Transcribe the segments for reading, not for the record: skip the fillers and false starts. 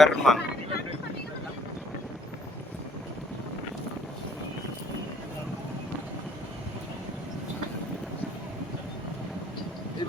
Ermang. Ini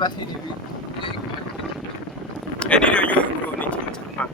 dia yuk ni cuma.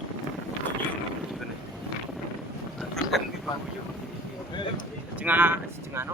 Cengah no.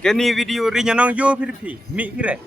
Kini video ri nyanong yo phi mi phi re.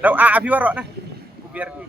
Tau phi warok nah. Biar ni.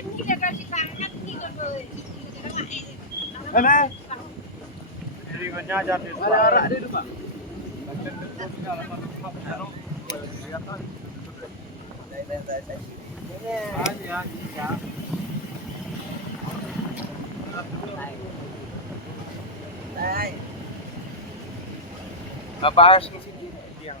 Apa harus sini yang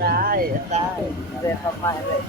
Đây không mai vậy.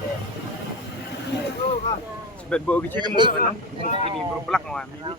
Sebab bawa kecil demo kan? Ini berpelak mah mimi.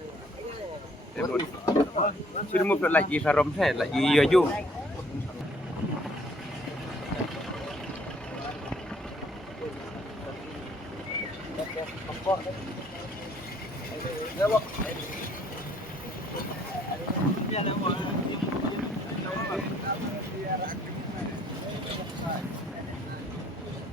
Sudah mau lagi sarom saya lagi aju.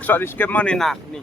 Soal di skema ni nak ni.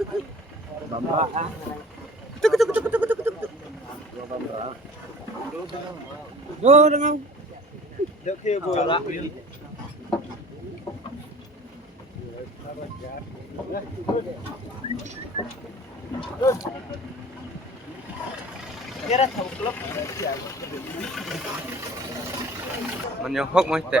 Menyokok mah teh.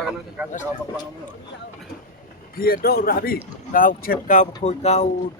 Dia dok rabi, kau cep kau koi kau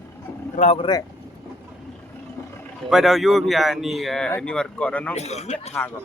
rau kerek. Pada you pia ni workout ano hago.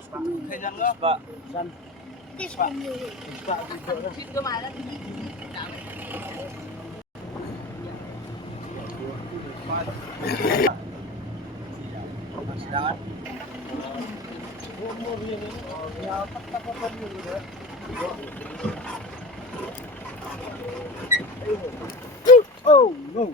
Oh no.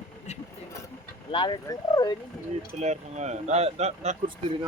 Lari terus ini. Teler sama. Dah kurus diri